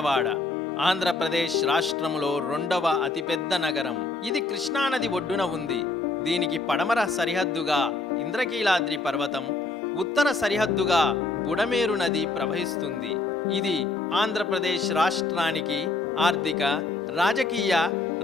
విజయవాడ ఆంధ్రప్రదేశ్ రాష్ట్రంలో రెండవ అతిపెద్ద నగరం. ఇది కృష్ణానది ఒడ్డున ఉంది. దీనికి పడమర సరిహద్దుగా ఇంద్రకీలాద్రి పర్వతం, ఉత్తర సరిహద్దుగా బుడమేరు నది ప్రవహిస్తుంది. ఇది ఆంధ్రప్రదేశ్ రాష్ట్రానికి ఆర్థిక, రాజకీయ,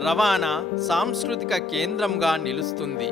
రవాణా, సాంస్కృతిక కేంద్రంగా నిలుస్తుంది.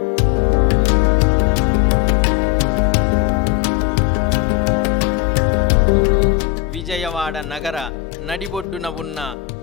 విజయవాడ నగర నడిబొడ్డున ఉన్న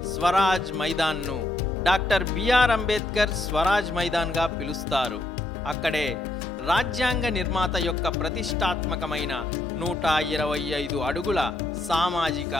స్వరాజ్ మైదాన్ను డాక్టర్ బిఆర్ అంబేద్కర్ స్వరాజ్ మైదాన్గా పిలుస్తారు. అక్కడే రాజ్యాంగ నిర్మాత యొక్క ప్రతిష్టాత్మకమైన 125 అడుగుల సామాజిక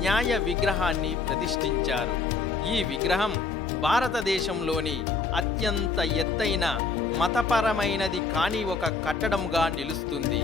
న్యాయ విగ్రహాన్ని ప్రతిష్ఠించారు. ఈ విగ్రహం భారతదేశంలోని అత్యంత ఎత్తైన మతపరమైనది కాని ఒక కట్టడంగా నిలుస్తుంది.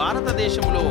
భారతదేశంలో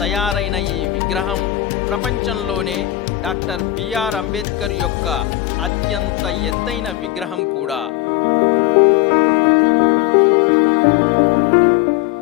తయారైన ఈ విగ్రహం ప్రపంచంలోనే డాక్టర్ బిఆర్ అంబేద్కర్ యొక్క అత్యంత ఎత్తైన విగ్రహం కూడా.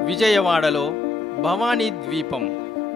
విజయవాడలో భవానీ ద్వీపం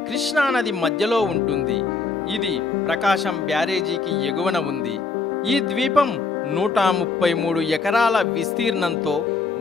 కృష్ణానది మధ్యలో ఉంటుంది. ఇది ప్రకాశం బ్యారేజీకి ఎగువన ఉంది. ఈ ద్వీపం 133 ఎకరాల విస్తీర్ణంతో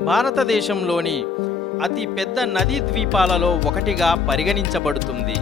భారతదేశంలోని అతి పెద్ద నదీ ద్వీపాలలో ఒకటిగా పరిగణించబడుతుంది.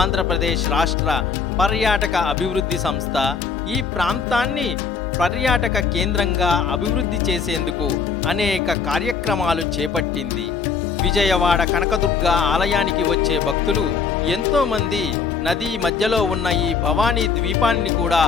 ఆంధ్రప్రదేశ్ రాష్ట్ర పర్యాటక అభివృద్ధి సంస్థ ఈ ప్రాంతాన్ని పర్యాటక కేంద్రంగా అభివృద్ధి చేసేందుకు అనేక కార్యక్రమాలు చేపట్టింది. విజయవాడ కనకదుర్గ ఆలయానికి వచ్చే భక్తులు ఎంతోమంది నదీ మధ్యలో ఉన్న ఈ భవానీ ద్వీపాన్ని కూడా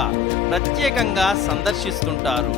ప్రత్యేకంగా సందర్శిస్తుంటారు.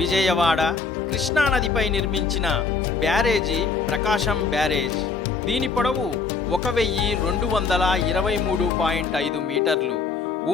విజయవాడ కృష్ణానదిపై నిర్మించిన బ్యారేజీ ప్రకాశం బ్యారేజ్. దీని పొడవు 1223.5 మీటర్లు.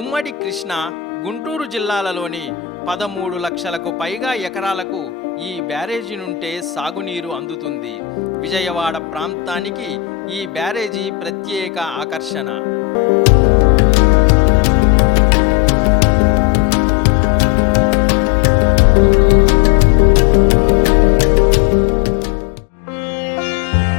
ఉమ్మడి కృష్ణా, గుంటూరు జిల్లాలలోని 13 లక్షలకు పైగా ఎకరాలకు ఈ బ్యారేజీ నుండే సాగునీరు అందుతుంది. విజయవాడ ప్రాంతానికి ఈ బ్యారేజీ ప్రత్యేక ఆకర్షణ.